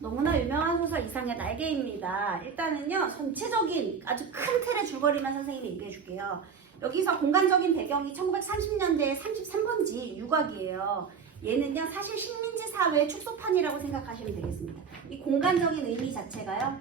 너무나 유명한 소설 이상의 날개입니다. 일단은요, 전체적인 아주 큰 틀의 줄거리만 선생님이 얘기해 줄게요. 여기서 공간적인 배경이 1930년대 33번지 유곽이에요. 얘는요, 사실 식민지 사회의 축소판이라고 생각하시면 되겠습니다. 이 공간적인 의미 자체가요,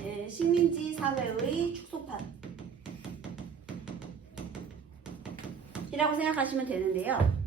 예, 식민지 사회의 축소판 이라고 생각하시면 되는데요.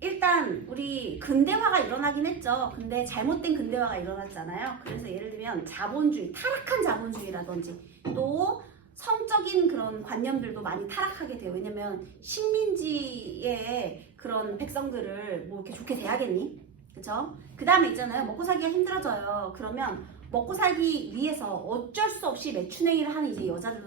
일단 우리 근대화가 일어나긴 했죠. 근데 잘못된 근대화가 일어났잖아요. 그래서 예를 들면 자본주의, 타락한 자본주의라든지 또 성적인 그런 관념들도 많이 타락하게 돼요. 왜냐면 식민지의 그런 백성들을 뭐 이렇게 좋게 대하겠니? 그쵸? 그 다음에 있잖아요. 먹고 살기가 힘들어져요. 그러면 먹고 살기 위해서 어쩔 수 없이 매춘행위를 하는 이제 여자들도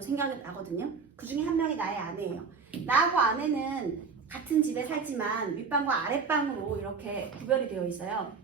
생각이 나거든요. 그 중에 한 명이 나의 아내예요. 나하고 아내는 같은 집에 살지만 윗방과 아랫방으로 이렇게 구별이 되어 있어요.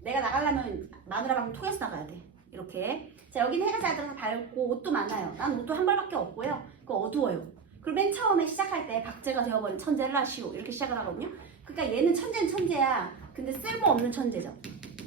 내가 나가려면 마누라방 통해서 나가야 돼. 이렇게. 자, 여기는 해가 잘 들어서 밝고 옷도 많아요. 난 옷도 한 벌밖에 없고요. 그거 어두워요. 그리고 맨 처음에 시작할 때 박제가 되어버린 천재를 하시오. 이렇게 시작을 하거든요. 그러니까 얘는 천재는 천재야. 근데 쓸모없는 천재죠.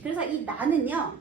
그래서 이 나는요,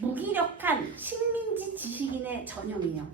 무기력한 식민지 지식인의 전형이에요.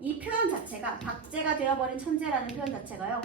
이 표현 자체가, 박제가 되어버린 천재라는 표현 자체가요,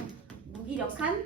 무기력한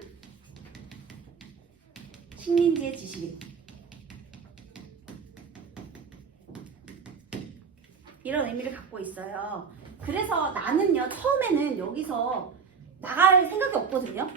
식민지의 지식인, 이런 의미를 갖고 있어요. 그래서 나는요, 처음에는 여기서 나갈 생각이 없거든요.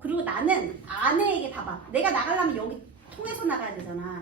그리고 나는 아내에게 봐봐, 내가 나가려면 여기 통해서 나가야 되잖아.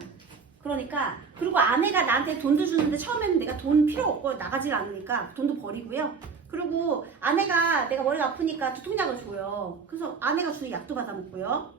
그러니까, 그리고 아내가 나한테 돈도 주는데 처음에는 내가 돈 필요 없고 나가질 않으니까 돈도 버리고요. 그리고 아내가 내가 머리가 아프니까 두통약을 줘요. 그래서 아내가 주는 약도 받아 먹고요.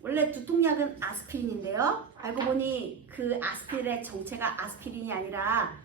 원래 두통약은 아스피린인데요. 알고 보니 그 아스피린의 정체가 아스피린이 아니라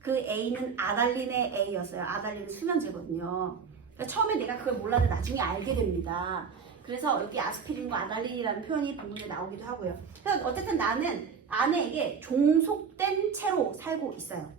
그 A는 아달린의 A였어요. 아달린은 수면제거든요. 그러니까 처음에 내가 그걸 몰랐는데 나중에 알게 됩니다. 그래서 여기 아스피린과 아달린이라는 표현이 본문에 나오기도 하고요. 그래서 어쨌든 나는 아내에게 종속된 채로 살고 있어요.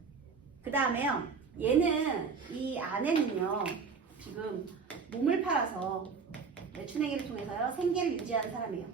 그 다음에요, 얘는, 이 아내는요, 지금 몸을 팔아서 매춘행위를 통해서요, 생계를 유지하는 사람이에요.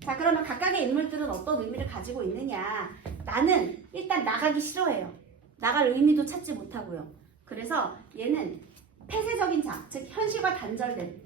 자, 그러면 각각의 인물들은 어떤 의미를 가지고 있느냐. 나는 일단 나가기 싫어해요. 나갈 의미도 찾지 못하고요. 그래서 얘는 폐쇄적인 자, 즉 현실과 단절된,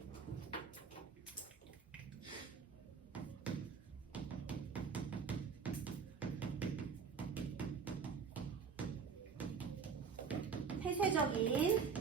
폐쇄적인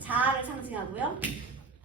자아를 상징하고요.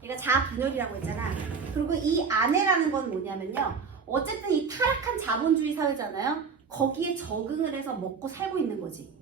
얘가 자아 분열이라고 했잖아. 그리고 이 아내라는 건 뭐냐면요, 어쨌든 이 타락한 자본주의 사회잖아요. 거기에 적응을 해서 먹고 살고 있는 거지.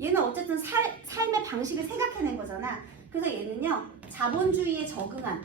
얘는 어쨌든 삶의 방식을 생각해낸 거잖아. 그래서 얘는요, 자본주의에 적응한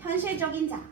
현실적인 자.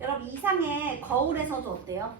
여러분, 이상의 거울에서도 어때요?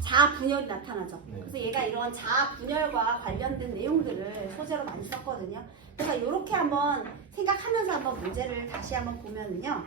자아 분열이 나타나죠. 그래서 얘가 이런 자아 분열과 관련된 내용들을 소재로 많이 썼거든요. 그래서 이렇게 한번 생각하면서 한번 문제를 다시 한번 보면은요,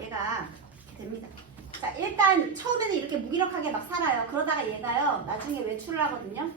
얘가 이렇게 됩니다. 자, 일단 처음에는 이렇게 무기력하게 막 살아요. 그러다가 얘가요, 나중에 외출을 하거든요.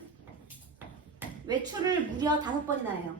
외출을 무려 5번이나 해요.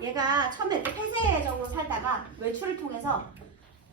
얘가 처음에 이렇게 폐쇄적으로 살다가 외출을 통해서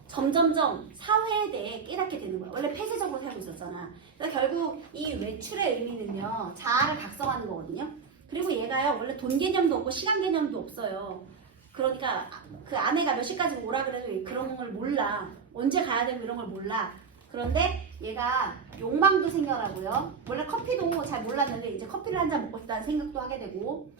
점점점 사회에 대해 깨닫게 되는 거야. 원래 폐쇄적으로 살고 있었잖아. 그래서 결국 이 외출의 의미는요, 자아를 각성하는 거거든요. 그리고 얘가요, 원래 돈 개념도 없고 시간 개념도 없어요. 그러니까 그 아내가 몇 시까지 오라 그래도 그런 걸 몰라. 언제 가야 되고 이런 걸 몰라. 그런데 얘가 욕망도 생겨나고요. 원래 커피도 잘 몰랐는데 이제 커피를 한 잔 먹고 싶다는 생각도 하게 되고,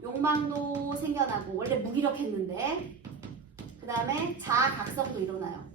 욕망도 생겨나고, 원래 무기력했는데, 그 다음에 자아 각성도 일어나요.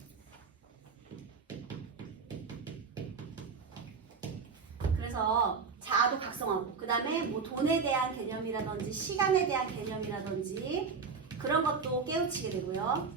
그래서 자아도 각성하고, 그 다음에 뭐 돈에 대한 개념이라든지 시간에 대한 개념이라든지 그런 것도 깨우치게 되고요.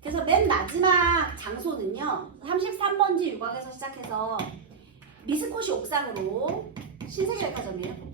그래서 맨 마지막 장소는요, 33번지 유곽에서 시작해서 미스코시 옥상으로 신세계 백화점이에요.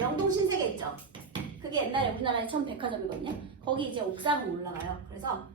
명동 신세계 있죠? 그 그게 옛날에 우리나라에 처음 백화점이거든요. 거기 이제 옥상으로 올라가요. 그래서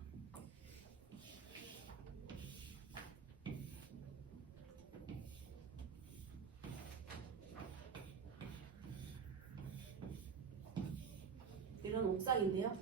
이런 옥상인데요.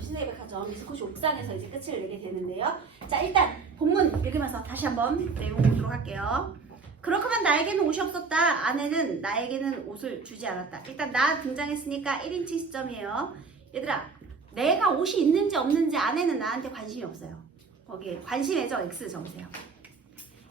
신세계 백화점 미스코시 옥상에서 이제 끝을 내게 되는데요. 자, 일단 본문 읽으면서 다시 한번 내용 보도록 할게요. 그렇구만 나에게는 옷이 없었다. 아내는 나에게는 옷을 주지 않았다. 일단 나 등장했으니까 1인칭 시점이에요. 얘들아, 내가 옷이 있는지 없는지 아내는 나한테 관심이 없어요. 거기에 관심에죠. X 적으세요.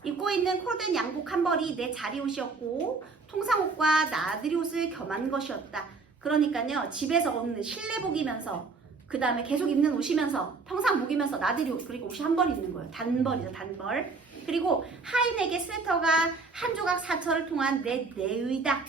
입고 있는 코로된 양복 한 벌이 내 자리 옷이었고 통상옷과 나들이 옷을 겸한 것이었다. 그러니까요. 집에서 없는 실내복이면서 그 다음에 계속 입는 옷이면서 평상복이면서 나들이 옷 그리고 옷이 한 벌 있는 거예요. 단벌이죠. 단벌. 그리고 하인에게 스웨터가 한 조각 사처를 통한 내 내의다.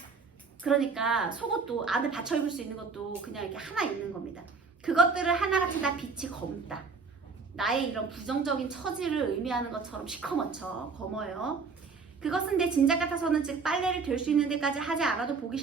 그러니까 속옷도 안에 받쳐 입을 수 있는 것도 그냥 이렇게 하나 있는 겁니다. 그것들을 하나같이 다 빛이 검다. 나의 이런 부정적인 처지를 의미하는 것처럼 시커멓죠. 검어요. 그것은 내 짐작 같아서는 즉 빨래를 될 수 있는 데까지 하지 않아도 보기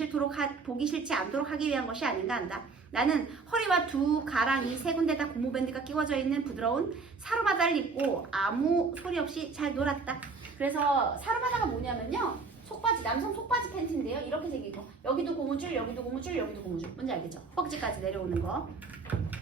싫지 않도록 하기 위한 것이 아닌가 한다. 나는 허리와 두 가랑이 세 군데 다 고무밴드가 끼워져 있는 부드러운 사루바다를 입고 아무 소리 없이 잘 놀았다. 그래서 사루바다가 뭐냐면요. 속바지, 남성 속바지 팬티인데요. 이렇게 생긴 거. 여기도 고무줄, 여기도 고무줄, 여기도 고무줄. 뭔지 알겠죠? 허벅지까지 내려오는 거.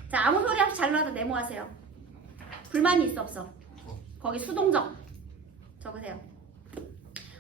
자, 아무 소리 없이 잘 놀아도 네모하세요. 불만이 있어 없어? 거기 수동적 적으세요.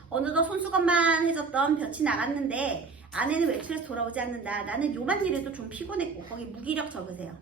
어느덧 손수건만 해줬던 볕이 나갔는데 아내는 외출해서 돌아오지 않는다. 나는 요만 일해도 좀 피곤했고 거기 무기력 적으세요.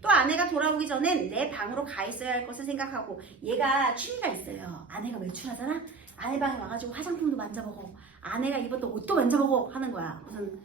또 아내가 돌아오기 전엔 내 방으로 가 있어야 할 것을 생각하고 얘가 취미가 있어요. 아내가 외출하잖아? 아내 방에 와가지고 화장품도 만져보고 아내가 입었던 옷도 만져보고 하는 거야. 무슨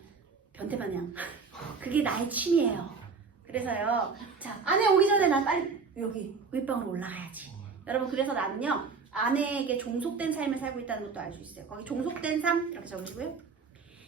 변태마냥. 그게 나의 취미예요. 그래서요. 자, 아내 오기 전에 난 빨리 여기 윗방으로 올라가야지. 여러분 그래서 나는요. 아내에게 종속된 삶을 살고 있다는 것도 알 수 있어요. 거기 종속된 삶 이렇게 적으시고요.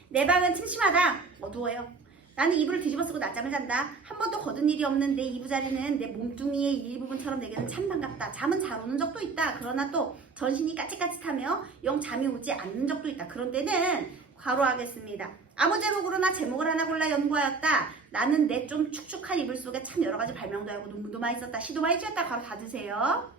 내 방은 침침하다. 어두워요. 나는 이불을 뒤집어 쓰고 낮잠을 잔다. 한 번도 거둔 일이 없는 내 이부자리는 내 몸뚱이의 일부분처럼 내게는 참 반갑다. 잠은 잘 오는 적도 있다. 그러나 또 전신이 까짓까짓하며 영 잠이 오지 않는 적도 있다. 그런 때는 괄호하겠습니다. 아무 제목으로나 제목을 하나 골라 연구하였다. 나는 내 좀 축축한 이불 속에 참 여러 가지 발명도 하고 논문도 많이 썼다. 시도 많이 지었다. 괄호 닫으세요.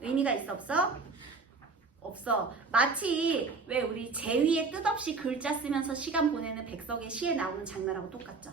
의미가 있어 없어? 없어. 마치 왜 우리 제위에 뜻없이 글자 쓰면서 시간 보내는 백석의 시에 나오는 장면하고 똑같죠.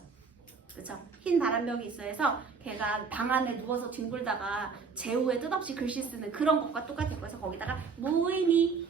그렇죠? 흰 바람벽이 있어 해서 걔가 방 안에 누워서 뒹굴다가 제후에 뜻없이 글씨 쓰는 그런 것과 똑같을 거여서 거기다가 무의미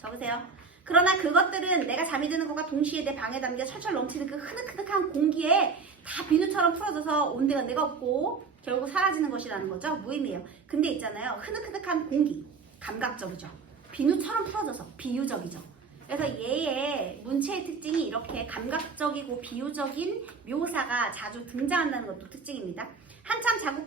적으세요. 그러나 그것들은 내가 잠이 드는 것과 동시에 내 방에 담겨 철철 넘치는 그 흐득흐득한 공기에 다 비누처럼 풀어져서 온데간데가 없고 결국 사라지는 것이라는 거죠. 무의미해요. 근데 있잖아요. 흐득흐득한 공기. 감각적이죠. 비누처럼 풀어져서 비유적이죠. 그래서 얘의 문체의 특징이 이렇게 감각적이고 비유적인 묘사가 자주 등장한다는 것도 특징입니다. 한참 자고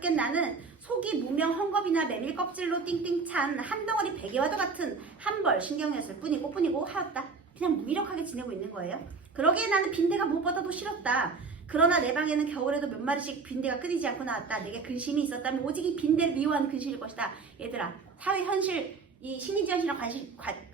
깬 나는 속이 무명 헝겊이나 메밀 껍질로 띵띵 찬 한 덩어리 베개와도 같은 한 벌 신경이었을 뿐이고 하였다. 그냥 무기력하게 지내고 있는 거예요. 그러기에 나는 빈대가 무엇보다도 싫었다. 그러나 내 방에는 겨울에도 몇 마리씩 빈대가 끊이지 않고 나왔다. 내게 근심이 있었다면 오직 이 빈대를 미워하는 근심일 것이다. 얘들아, 사회 현실, 이 심리지 현실이랑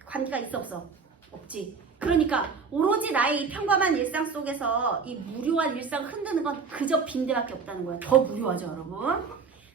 관계가 있어 없어? 없지. 그러니까 오로지 나의 이 평범한 일상 속에서 이 무료한 일상을 흔드는 건 그저 빈대밖에 없다는 거야. 더 무료하죠, 여러분.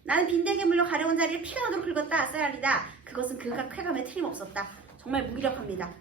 나는 빈대에게 물려 가려운 자리를 피가 나도록 긁었다. 쌀알이다. 그것은 그가 쾌감에 틀림없었다. 정말 무기력합니다.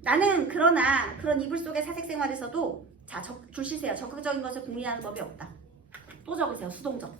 나는 그러나 그런 이불 속의 사색 생활에서도 자, 줄 쉬세요. 적극적인 것을 궁리하는 법이 없다. 또 적으세요. 수동적.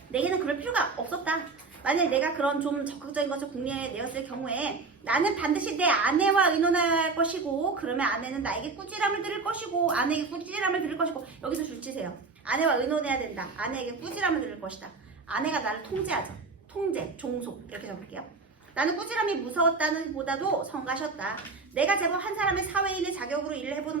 내게는 그럴 필요가 없었다. 만약 내가 그런 좀 적극적인 것을 궁리해내었을 경우에 나는 반드시 내 아내와 의논해야 할 것이고 그러면 아내는 나에게 꾸지람을 들을 것이고 아내에게 꾸지람을 들을 것이고 여기서 줄 치세요. 아내와 의논해야 된다. 아내에게 꾸지람을 들을 것이다. 아내가 나를 통제하죠. 통제, 종속 이렇게 적을게요. 나는 꾸지람이 무서웠다는 보다도 성가셨다. 내가 제법 한 사람의 사회인의 자격으로 일을 해보는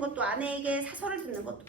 것도 아내에게 사설을 듣는 것도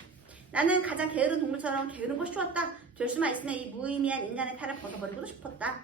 나는 가장 게으른 동물처럼 게으른 것이 좋았다. 될 수만 있으면 이 무의미한 인간의 탈을 벗어버리고도 싶었다.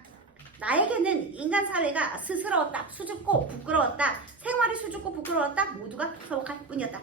나에게는 인간 사회가 스스러웠다. 수줍고 부끄러웠다. 생활이 수줍고 부끄러웠다. 모두가 서먹할 뿐이었다.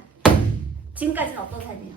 지금까지는 어떤 삶이에요?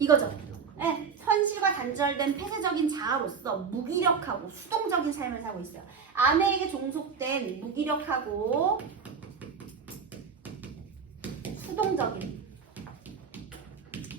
이거죠. 네, 현실과 단절된 폐쇄적인 자아로서 무기력하고 수동적인 삶을 살고 있어요. 아내에게 종속된 무기력하고 수동적인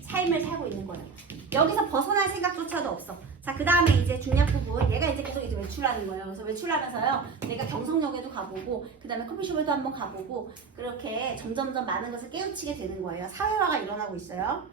삶을 살고 있는 거예요. 여기서 벗어날 생각조차도 없어. 자, 그 다음에 이제 중요한 부분, 얘가 이제 계속 이제 외출하는 거예요. 그래서 외출하면서요, 내가 경성역에도 가보고, 그 다음에 커피숍에도 한번 가보고, 그렇게 점점점 많은 것을 깨우치게 되는 거예요. 사회화가 일어나고 있어요.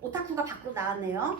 오타쿠가 밖으로 나왔네요.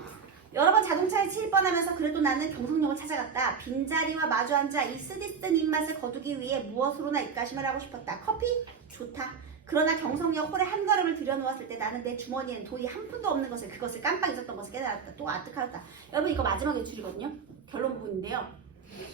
여러 번 자동차에 침입 뻔하면서 그래도 나는 경성역을 찾아갔다. 빈자리와 마주 앉아 이 쓰디쓴 입맛을 거두기 위해 무엇으로나 입가심을 하고 싶었다. 커피? 좋다. 그러나 경성역 홀에 한 걸음을 들여놓았을 때 나는 내 주머니에는 돈이 한 푼도 없는 것을, 그것을 깜빡 잊었던 것을 깨달았다. 또 아득하였다. 여러분, 이거 마지막 외출이거든요. 결론 부분인데요.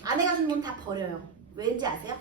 아내가 준 돈 다 버려요. 왠지 아세요?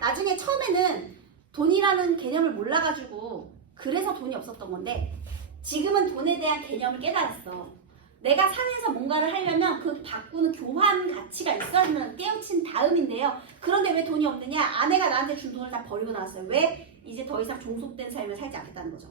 나중에 처음에는 돈이라는 개념을 몰라가지고 그래서 돈이 없었던 건데, 지금은 돈에 대한 개념을 깨달았어. 내가 산에서 뭔가를 하려면 그 바꾸는 교환 가치가 있어야만 깨우친 다음인데요. 그런데 왜 돈이 없느냐? 아내가 나한테 준 돈을 다 버리고 나왔어요. 왜? 이제 더 이상 종속된 삶을 살지 않겠다는 거죠.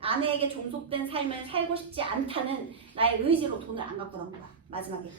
아내에게 종속된 삶을 살고 싶지 않다는 나의 의지로 돈을 안 갖고 나온 거야. 마지막에.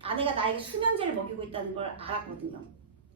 아내가 나에게 수면제를 먹이고 있다는 걸 알았거든요.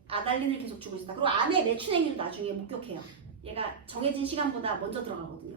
아달린을 계속 주고 있었다. 그리고 아내의 매춘행위도 나중에 목격해요. 얘가 정해진 시간보다 먼저 들어가거든요.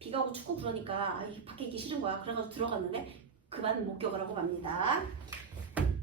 비가 오고 춥고 그러니까 밖에 있기 싫은 거야. 그래가지고 들어갔는데 그만 목격을 하고 맙니다.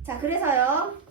자, 그래서요.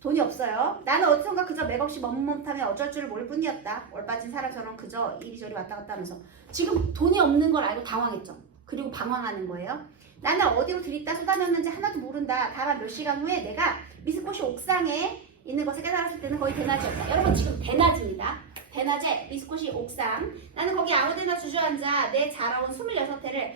돈이 없어요. 나는 어디선가 그저 맥없이 머뭇머뭇하며 어쩔 줄을 모를 뿐이었다. 얼빠진 사람처럼 그저 이리저리 왔다 갔다 하면서 지금 돈이 없는 걸 알고 당황했죠. 그리고 방황하는 거예요. 나는 어디로 들이다 쏟아졌는지 하나도 모른다. 다만 몇 시간 후에 내가 미스코시 옥상에 있는 것을 깨달았을 때는 거의 대낮이었다. 여러분, 지금 대낮입니다. 대낮에 미스코시 옥상. 나는 거기 아무데나 주저앉아 내 자라온 26회를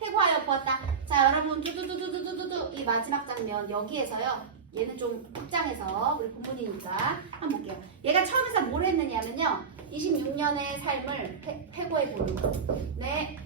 회고하여 보았다. 자, 여러분, 두두두두두두두 이 마지막 장면 여기에서요. 얘는 좀 확장해서 우리 본문이니까 한번 볼게요. 얘가 처음에서 뭘 했느냐면요. 26년의 삶을 회고해 보는 거. 네,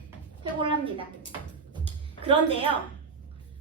회고를 합니다. 그런데요.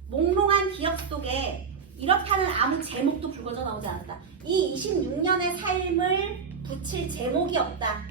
몽롱한 기억 속에 이렇다는 아무 제목도 불거져 나오지 않았다. 이 26년의 삶을 붙일 제목이 없다.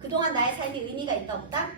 그동안 나의 삶이 의미가 있다 없다?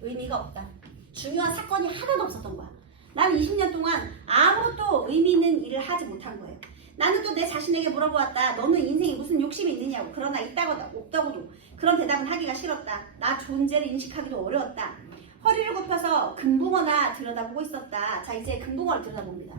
의미가 없다. 중요한 사건이 하나도 없었던 거야. 나는 20년 동안 아무것도 의미 있는 일을 하지 못한 거예요. 나는 또 내 자신에게 물어보았다. 너는 인생에 무슨 욕심이 있느냐고. 그러나 있다고도 없다고도 그런 대답은 하기가 싫었다. 나 존재를 인식하기도 어려웠다. 허리를 굽혀서 금붕어나 들여다보고 있었다. 자, 이제 금붕어를 들여다봅니다.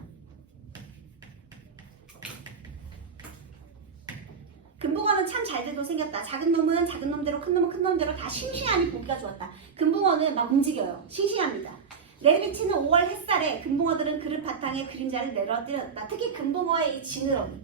금붕어는 참 잘들도 생겼다. 작은 놈은 작은 놈대로, 큰 놈은 큰 놈대로 다 싱싱하니 보기가 좋았다. 금붕어는 막 움직여요. 싱싱합니다. 내리비치는 5월 햇살에 금붕어들은 그릇 바탕에 그림자를 내려뜨렸다. 특히 금붕어의 이 지느러미.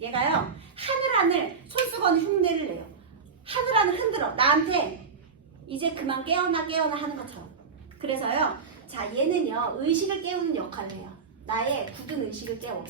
얘가요. 하늘하늘 손수건 흉내를 내요. 하늘하늘 흔들어. 나한테 이제 그만 깨어나 하는 것처럼. 그래서요. 자, 얘는요. 의식을 깨우는 역할을 해요. 나의 굳은 의식을 깨워.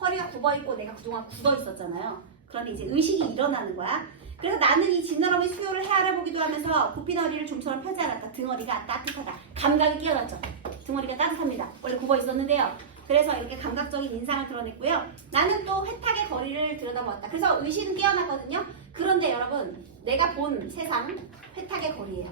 허리가 굽어있고 내가 그동안 굳어있었잖아요. 그런데 이제 의식이 일어나는 거야. 그래서 나는 이 지느러미 수요를 헤아려보기도 하면서 굽힌 허리를 좀처럼 펴지 않았다. 등허리가 따뜻하다. 감각이 깨어났죠. 등허리가 따뜻합니다. 원래 굽어있었는데요. 그래서 이렇게 감각적인 인상을 드러냈고요. 나는 또 회탁의 거리를 들여다보았다. 그래서 의식은 깨어났거든요. 그런데 여러분, 내가 본 세상 회탁의 거리예요.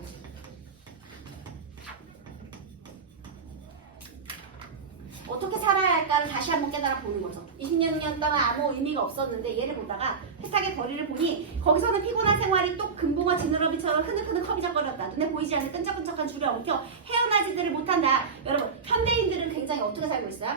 어떻게 살아야 할까를 다시 한번 깨달아 보는 거죠. 20년 동안 아무 의미가 없었는데 얘를 보다가 회탁의 거리를 보니 거기서는 피곤한 생활이 또 금붕어 지느러미처럼 흐느흐느 커비적거렸다. 눈에 보이지 않는 끈적끈적한 줄에 엉켜 헤어나지들을 못한다. 여러분, 현대인들은 굉장히 어떻게 살고 있어요?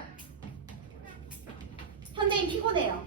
현대인 피곤해요.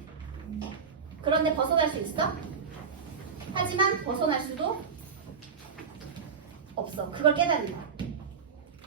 그런데 벗어날 수 있어? 하지만 벗어날 수도 없어. 그걸 깨달은 거야.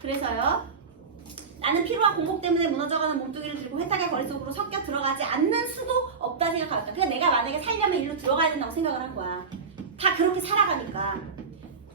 그래서요. 나는 피로와 공복 때문에 무너져가는 몸뚱이를 들고 회탁의 거리 속으로 섞여 들어가지 않는 수도 없다 생각하였다. 그러니까 내가 만약에 살려면 일로 들어가야 된다고 생각을 한 거야. 다 그렇게 살아가니까.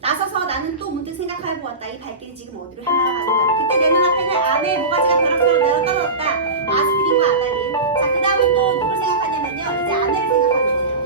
나서서 나는 또 문득 생각해 보았다. 이 발길이 지금 어디로 향하는가. 그때 내 눈앞에는 아내의 모가지가 벼락처럼 내려 떨어졌다. 아스피린과 아달린. 자, 그 다음에 또 누굴 생각하냐면요. 이제 아내를 생각하는 거예요.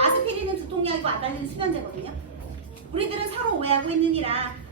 아스피린은 두통약이고 아달린은 수면제거든요. 우리들은 서로 오해하고 있느니라.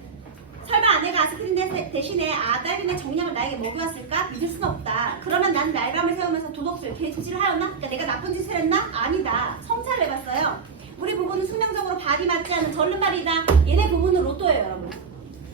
설마 아내가 아스피린 대신에 아달린의 정량을 나에게 먹여왔을까? 믿을 수는 없다. 그러면 난 날밤을 새우면서 도덕질, 개짓을 하였나? 그러니까 내가 나쁜 짓을 했나? 아니다. 성찰을 해봤어요. 우리 부부는 숙명적으로 발이 맞지 않은 절름발이다. 얘네 부부는 로또예요, 여러분.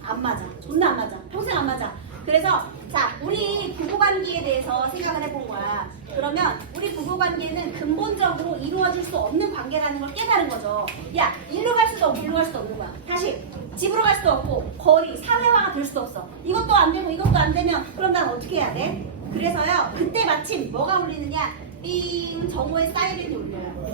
안 맞아. 존나 안 맞아. 평생 안 맞아. 그래서 자, 우리 부부관계에 대해서 생각을 해본 거야. 그러면 우리 부부관계는 근본적으로 이루어질 수 없는 관계라는 걸 깨달은 거죠. 야, 일로 갈 수도 없고 일로 갈 수도 없는 거야. 다시 집으로 갈 수도 없고 거의 사회화가 될 수도 없어. 이것도 안 되고 이것도 안 되면 그럼 난 어떻게 해야 돼? 그래서요, 그때 마침 뭐가 울리느냐? 띵, 정오의 사이렌이 울려요.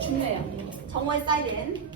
중요해요. 정오의 사이렌.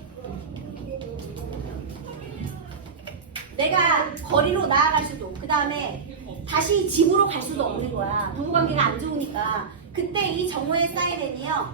내가 거리로 나아갈 수도, 그 다음에 다시 집으로 갈 수도 없는 거야. 부부관계가 안 좋으니까. 그때 이 정오의 사이렌이요,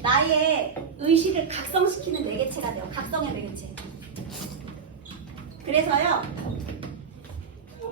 나의 의식을 각성시키는 매개체가 돼요. 각성의 매개체. 그래서요,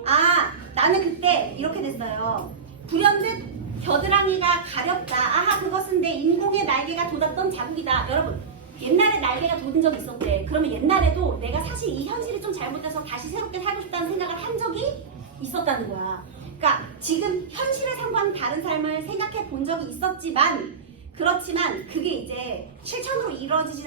아, 나는 그때 이렇게 됐어요. 불현듯 겨드랑이가 가렵다. 아하, 그것은 내 인공의 날개가 돋았던 자국이다. 여러분, 옛날에 날개가 돋은 적이 있었대. 그러면 옛날에도 내가 사실 이 현실이 좀 잘못돼서 다시 새롭게 살고 싶다는 생각을 한 적이 있었다는 거야. 그러니까 지금 현실에 상관 다른 삶을 생각해 본 적이 있었지만, 그렇지만 그게 이제 실천으로 이루어지진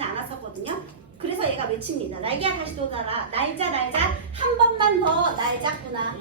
않았었거든요. 그래서 얘가 외칩니다. 날개야 다시 돋아라. 날자 날자, 한 번만 더 날자꾸나.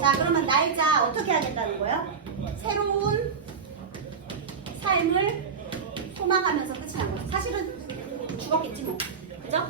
자, 그러면 날자 어떻게 하겠다는 거예요? 새로운 삶을 소망하면서 끝이 난 거죠. 사실은 죽었겠지 뭐. 그죠?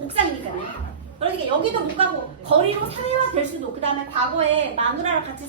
옥상이니까요. 그러니까 여기도 못 가고 거리로 사회화 될 수도, 그 다음에 과거에 마누라랑 같이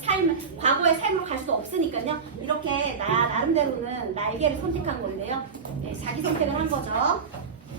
과거의 삶으로 갈 수도 없으니까요. 이렇게 나름대로는 날개를 선택한 건데요. 네, 자기 선택을 한 거죠.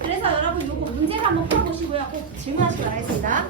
그래서 여러분 이거 문제를 한번 풀어보시고요. 꼭 질문하시기 바라겠습니다.